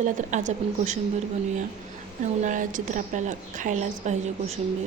चला तर आज आपण कोशिंबीर बनवूया आणि उन्हाळ्याची तर आपल्याला खायलाच पाहिजे कोशिंबीर.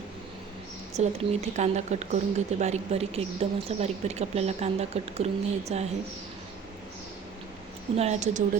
चला तर मी इथे कांदा कट करून घेते बारीक बारीक, एकदम असा बारीक बारीक आपल्याला कांदा कट करून घ्यायचा आहे. उन्हाळ्याचं जेवढं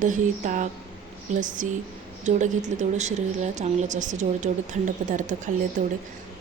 दही ताक लस्सी जेवढं घेतलं तेवढं शरीराला चांगलंच असतं, जेवढे थंड पदार्थ खाल्ले तेवढे.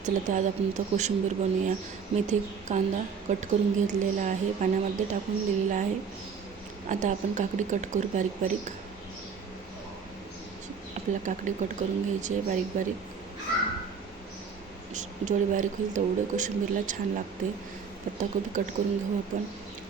चला तर आज आपण तर कोशिंबीर बनवूया. मी इथे कांदा कट करून घेतलेला आहे, पाण्यामध्ये टाकून दिलेला आहे. आता आपण काकडी कट करू बारीक बारीक. आपल्याला काकडी कट करून घ्यायची आहे बारीक बारीक. जेवढी बारीक होईल तेवढं कोशिंबीरला छान लागते. पत्ताकोबी कट करून घेऊ आपण.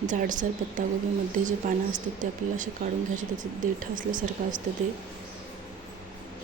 जाडसर पत्ताकोबीमध्ये जे पानं असतात ते आपल्याला असे काढून घ्यायचे, त्याचे देठ असल्यासारखं असतं ते.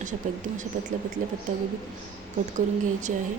एकदम अशा पतल्या पत्ताकोबी कट करून घ्यायची आहे.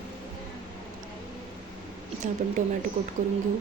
आता आपण टोमॅटो कट करून घेऊ.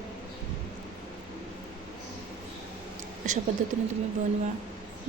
अशा पद्धतीने तुम्ही बनवा,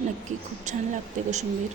नक्की खूप छान लागते कोशिंबीर.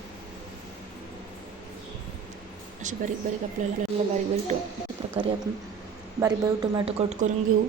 अशा बारीक बारीक आपल्याला बारीक बारीक अशा प्रकारे आपण बारीक बारीक टोमॅटो कट करून घेऊ.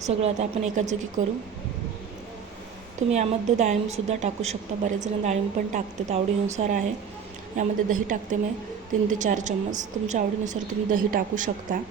सगळं आता आपण एकाच जागी करू. तुम्ही यामध्ये डाळिंबसुद्धा टाकू शकता. बरेच जण डाळिंब पण टाकतात, आवडीनुसार आहे. यामध्ये दही टाकते मी 3 ते 4 चम्मच. तुमच्या आवडीनुसार तुम्ही दही टाकू शकता.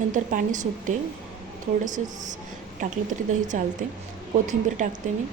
नंतर पाणी सुटते, थोडंसंच टाकलं तरी दही चालते. कोथिंबीर टाकते मी.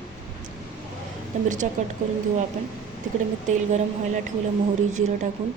तर मिरच्या कट करून घेऊ आपण. तिकडे मी तेल गरम व्हायला ठेवलं, मोहरी जिरं टाकून.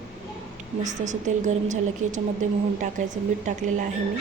मस्त असं तेल गरम झालं की याच्यामध्ये मोहन टाकायचं. मीठ टाकलेलं आहे मी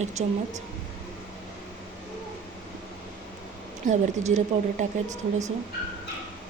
1 चम्मच. यावरती जिरं पावडर टाकायचं थोडंसं.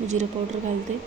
मी जिरं पावडर घालते.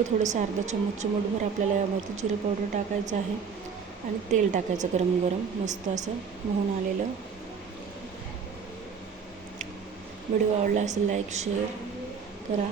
थोडंसं अर्धा चम्मच चिमूटभर आपल्याला यावरती जिरं पावडर टाकायचं आहे. आणि तेल टाकायचं गरम गरम, मस्त असं मोहन आलेलं. व्हिडिओ आवडला असेल लाईक शेअर करा,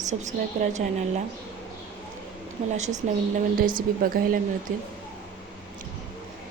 सबस्क्राईब करा चॅनलला. तुम्हाला असेच नवीन नवीन रेसिपी बघायला मिळतील.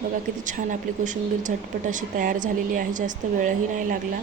बघा किती छान आपली कोशिंबीर झटपट अशी तयार झालेली आहे, जास्त वेळही नाही लागला.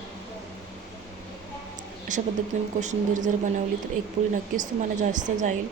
अशा पद्धतीने कोशिंबीर जर बनवली तर एक पोळी नक्कीच तुम्हाला जास्त जाईल.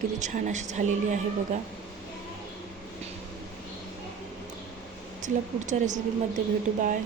किती छान अशी झालेली आहे बघा. चला पुढच्या रेसिपीमध्ये भेटू. बाय.